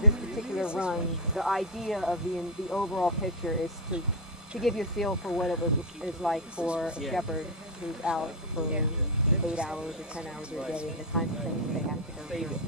This particular run, the idea of the overall picture is to give you a feel for what it is like for a shepherd who's out for 8 hours or 10 hours a day, and the kinds of things that they have to go through.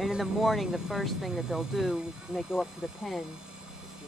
And in the morning, the first thing that they'll do when they go up to the pen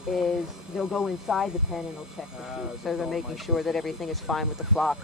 is they'll go inside the pen and they'll check the sheep. So they're making sure that everything is fine with the flock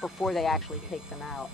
before they actually take them out.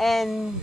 And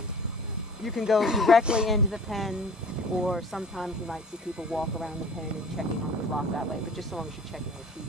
you can go directly into the pen, or sometimes you might see people walk around the pen and checking on the flock that way, but just so long as you're checking the sheep.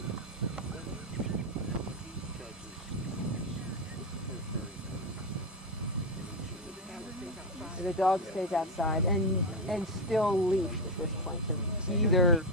The dog stays outside and still leashed at this point. So either,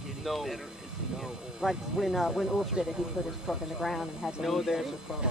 like when Ulf did it, he put his foot in the ground and had to leash. There's a cross.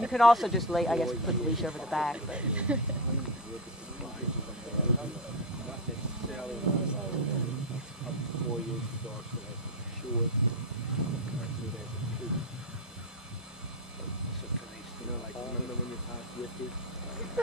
You can also just lay, I guess, put the leash over the back. But.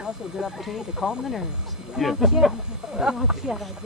Also a good opportunity to calm the nerves. Yeah.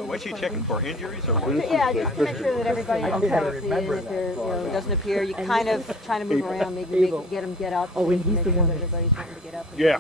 What's she checking for? Injuries or what? Yeah, just to make sure that everybody's healthy, and if there doesn't appear, you kind of trying to move around, maybe get up. Oh, and he's the one that everybody's wanting to get up. And yeah.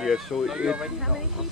Yeah, so it ate he's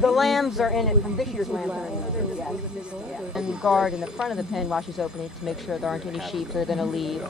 the lambs are in it from this year's lambs are in it. Yes. Yeah. And guard in the front of the pen while she's opening to make sure there aren't any sheep that are going to leave.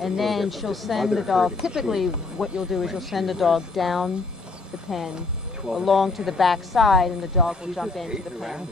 And then she'll send the dog. Typically, what you'll do is you'll send the dog down the pen along to the back side, and the dog will jump into the pen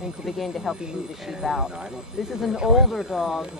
and to begin to help you move the sheep out. This is an older dog,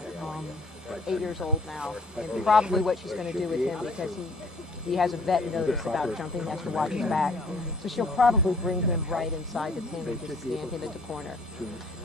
8 years old now, and probably what she's going to do with him, because he has a vet notice about jumping, has to watch his back. So she'll probably bring him right inside the pen and just stand him at the corner.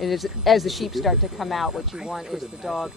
And as the sheep start to come out, what you want is the dog.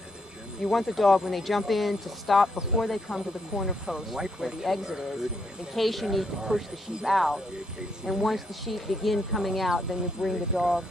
You want the dog, when they jump in, to stop before they come to the corner post where the exit is, in case you need to push the sheep out. And once the sheep begin coming out, then you bring the dog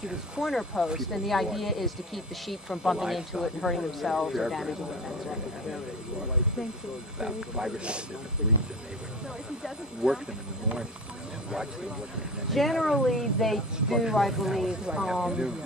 to this corner post, and the idea is to keep the sheep from bumping into it and hurting themselves or damaging the fence or anything. About 5 or 6 different breeds, and they would work them in the morning and watch them work them. Generally, they do, I believe,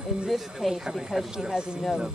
in this case, because she has a note,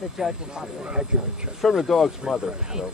the judge will probably. From the dog's mother. So.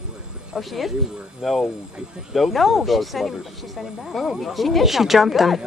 Oh, she is? No, she sent him back. Oh, she jumped him.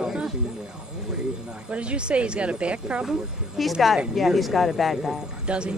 What did you say? He's got a back problem? He's got a bad back. Does he?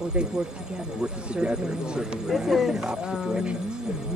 Oh, they work together. Working together.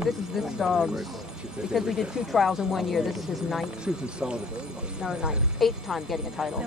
This is this dog's, because we did 2 trials in 1 year. This is his 9th. Susan Sullivan. No, 9th. 8th time getting a title.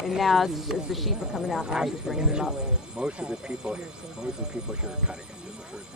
And now, as the sheep are coming out, now she's bringing them up. Most of the people here are cutting into the first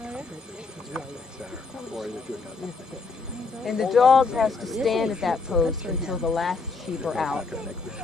or they're doing other things. And the dog has to stand at that post until the last sheep are out,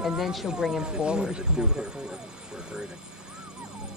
and then she'll bring him forward.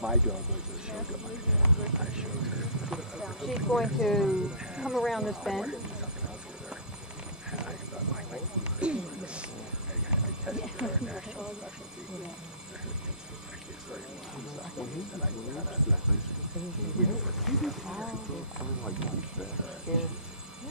My dog was a show I showed her. She's going to come around this bend.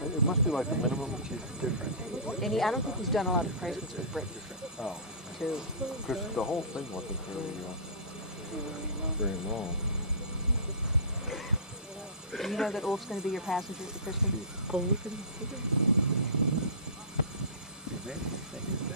It must be like the minimum, which is different. And I don't think he's done a lot of placements with Britain. Oh. Too. Because the whole thing wasn't very long. Do you know that Ulf's going to be your passenger for Kristen?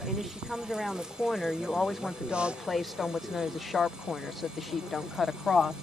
And as she comes around the corner, you always want the dog placed on what's known as a sharp corner so that the sheep don't cut across.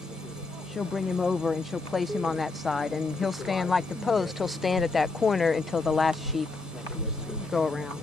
She'll bring him over and she'll place him on that side, and he'll stand like the post. He'll stand at that corner until the last sheep go around.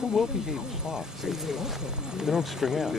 Who will behave soft? They don't string out.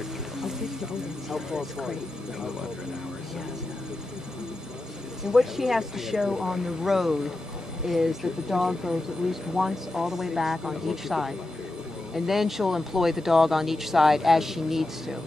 And what she has to show on the road is that the dog goes at least once all the way back on each side. And then she'll employ the dog on each side as she needs to.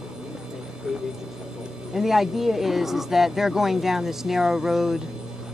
And the idea is that they're going down this narrow road,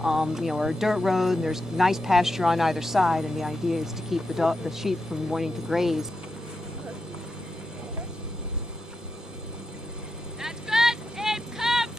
or a dirt road, and there's nice pasture on either side, and the idea is to keep the sheep from wanting to graze. That's good. Abe, come.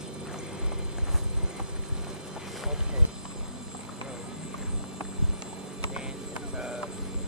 Okay. And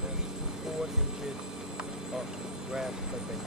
maybe 4 inches of grass clipping.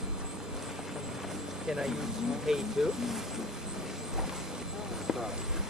Can I use hay too?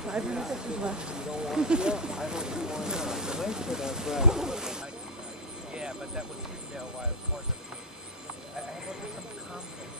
5 minutes left. Yeah, but that would keep me a while. Part of it. I have some confidence.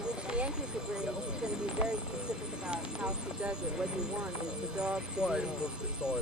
If she enters the graze, she's going to be very specific about how she does it. What you want is the dog to be,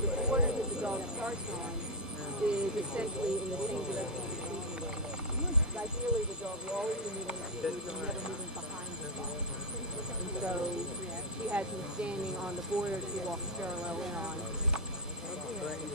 the order that the dog starts on is essentially in the same direction as the sheep moves. Ideally, the dog will always be moving next to you, never moving behind the dog. And so she has him standing on the border to walk parallel in on.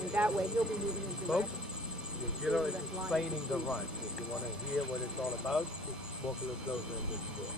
And that way he'll be moving in Folks, direction. you know, it's explaining the run. If you want to hear what it's all about, just walk a little closer and just do it.